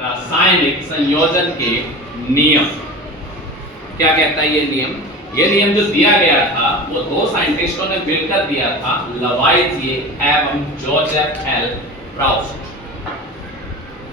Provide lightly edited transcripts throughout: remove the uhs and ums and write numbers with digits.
रासायनिक संयोजन के नियम। क्या कहता है ये नियम? ये नियम जो दिया गया था वो दो साइंटिस्टों ने मिलकर दिया था, लवाइजिए एवं जोसेफ एल प्राउस्ट।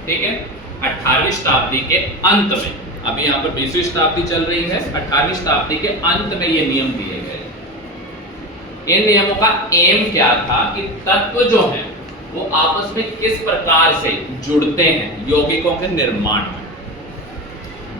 ठीक है, 18वीं शताब्दी के अंत में, अभी यहाँ पर 20वीं शताब्दी चल रही है, 18वीं शताब्दी के अंत में ये नियम दिए गए। इन नियमों का एम क्या था कि तत्व जो है वो आपस में किस प्रकार से जुड़ते हैं यौगिकों के निर्माण में।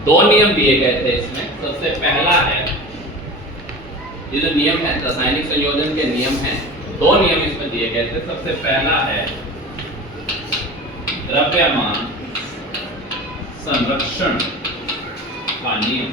दो नियम दिए गए थे इसमें। सबसे पहला है, ये जो नियम है रासायनिक संयोजन के नियम हैं, दो नियम इसमें दिए गए थे। सबसे पहला है द्रव्यमान संरक्षण का नियम।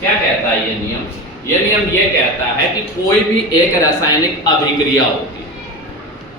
क्या कहता है ये नियम? ये नियम ये कहता है कि कोई भी एक रासायनिक अभिक्रिया होती है।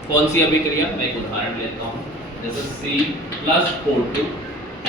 कौन सी अभिक्रिया? मैं एक उदाहरण लेता हूं, जैसे C+O2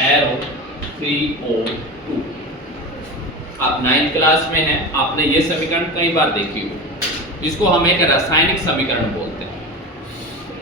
एरो 3O2। आप 9th क्लास में हैं, आपने ये समीकरण कई बार देखी हो। इसको हम एक रासायनिक समीकरण बोलते हैं।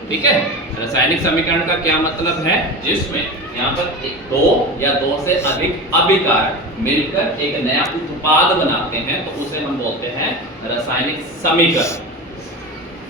ठीक है, रासायनिक समीकरण का क्या मतलब है? जिसमें यहाँ पर दो या दो से अधिक अभिकारक मिलकर एक नया उत्पाद बनाते हैं, तो उसे हम बोलते हैं रासायनिक समीकरण।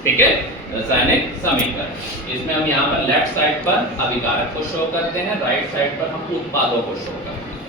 ठीक है, रासायनिक समीकरण। इसमें हम यहाँ पर लेफ्ट साइड पर अभिकारक को शो करते हैं, राइट साइड पर हम उत्पादों को शो करते हैं,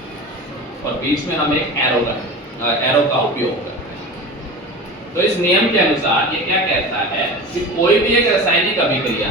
और बीच में हम एक एरो का उपयोग करते हैं। तो इस नियम के अनुसार ये क्या कहता है कि कोई भी एक रासायनिक अभिक्रिया,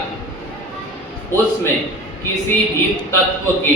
उसमें किसी भी तत्व के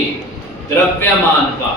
द्रव्यमान का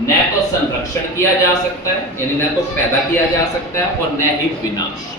न तो संरक्षण किया जा सकता है, यानी न तो पैदा किया जा सकता है, और न ही विनाश।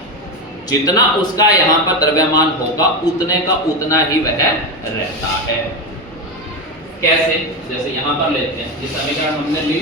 जितना उसका यहाँ पर द्रव्यमान होगा उतने का उतना ही वह रहता है। कैसे? जैसे यहाँ पर लेते हैं, ये समीकरण हमने ली।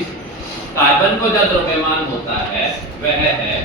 कार्बन को जो द्रव्यमान होता है वह है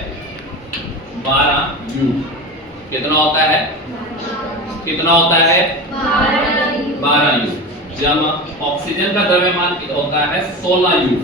12U। कितना होता है? कितना होता है? 12U। जमा ऑक्सीजन का द्रव्यमान होता है 16U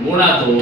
गुणा 2,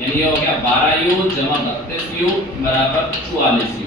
यानी ये हो गया 12U जमा 32U बराबर 44U।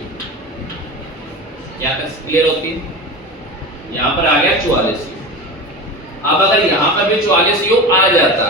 क्या क्लियर होती है? यहाँ पर आ गया 44U। अब अगर यहाँ पर भी 44U आ जाता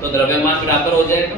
तो द्रव्यमान बराबर हो जाएगा।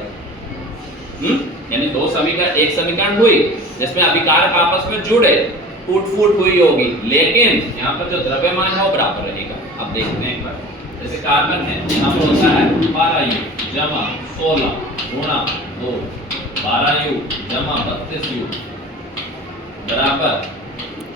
यानी दो समीकरण, एक समीकरण हुई जिसमें अभिकारक आपस में जुड़े, टूट फूट हुई होगी, लेकिन यहाँ पर जो द्रव्यमान है वो बराबर रहेगा। अब देखते हैं एक बार, जैसे कार्बन है, यहाँ पर होता है 12U जमा 16 गुणा 2, 12U जमा 32U बराबर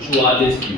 44U।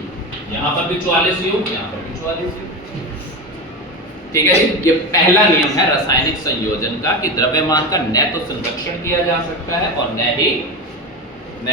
यहाँ पर भी 44U, यहाँ पर भी 44U। ठीक है जी, ये पहला नियम है रासायनिक संयोजन का कि द्रव्यमान का न तो संरक्षण किया जा सकता है और न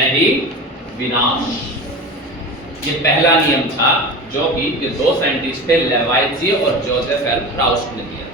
ही विनाश। ये पहला नियम था जो कि ये दो साइंटिस्ट थे, लवाइजिए और जोसेफ एल प्राउस्ट ने दिया।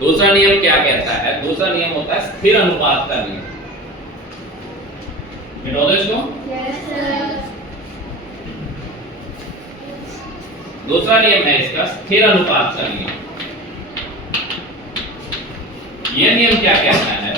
दूसरा नियम क्या कहता है? दूसरा नियम होता है स्थिर अनुपात का नियम। मिटो दो इसको। Yes sir. दूसरा नियम है इसका स्थिर अनुपात का नियम। यह नियम क्या कहता है?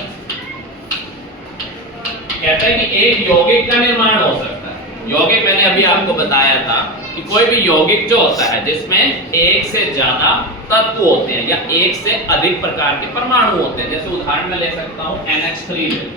कहता है कि एक यौगिक का निर्माण हो सकता है। यौगिक मैंने अभी आपको बताया था कि कोई भी यौगिक जो होता है जिसमें एक से ज्यादा तत्व होते हैं या एक से अधिक प्रकार के परमाणु होते हैं। जैसे उदाहरण में ले सकता हूं NH3 में।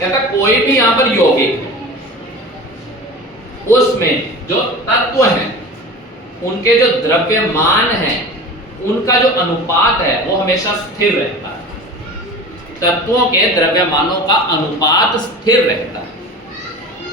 कहता कोई भी यहां पर यौगिक है, उसमें जो तत्व हैं उनके जो द्रव्यमान है उनका जो अनुपात है वो हमेशा स्थिर रहता है। तत्वों के द्रव्यमानों का अनुपात स्थिर रहता है।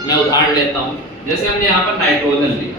मैं उदाहरण लेता हूं, जैसे हमने यहाँ पर नाइट्रोजन लिया।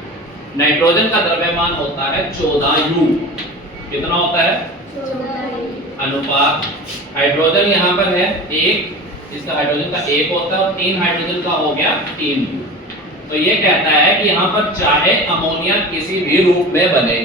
नाइट्रोजन का द्रव्यमान होता है 14U। कितना होता है? 14U। अनुपात हाइड्रोजन यहाँ पर है 1, इसका हाइड्रोजन का 1 होता है और 3 हाइड्रोजन का हो गया 3U। तो ये कहता है कि यहाँ पर चाहे अमोनिया किसी भी रूप में बने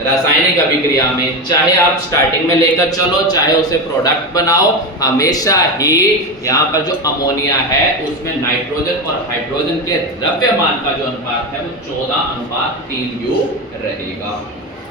रासायनिक अभिक्रिया में, चाहे आप स्टार्टिंग में लेकर चलो, चाहे उसे प्रोडक्ट बनाओ, हमेशा ही यहाँ पर जो अमोनिया है उसमें नाइट्रोजन और हाइड्रोजन के द्रव्यमान का जो अनुपात है वो 14:3U रहेगा।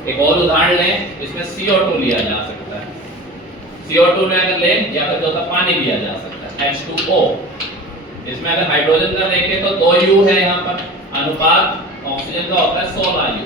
एक और उदाहरण लें, इसमें CO2 लिया जा सकता है। CO2 में अगर लें या फिर जो पानी लिया जा सकता है H2O। इसमें अगर हाइड्रोजन का देखें तो 2U है यहाँ पर अनुपात, ऑक्सीजन का होता है 16 U।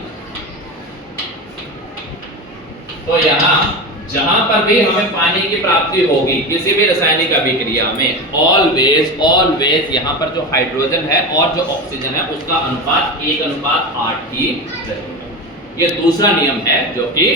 तो यहाँ जहां पर भी हमें पानी की प्राप्ति होगी किसी भी रासायनिक अभिक्रिया में, ऑलवेज यहाँ पर जो हाइड्रोजन है और जो ऑक्सीजन है उसका अनुपात 1:8 ही रहेगा। ये दूसरा नियम है जो कि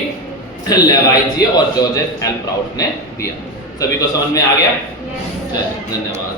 लेवाइजिए और जोसेफ एल प्राउट ने दिया। सभी को समझ में आ गया? Yes, sir. धन्यवाद।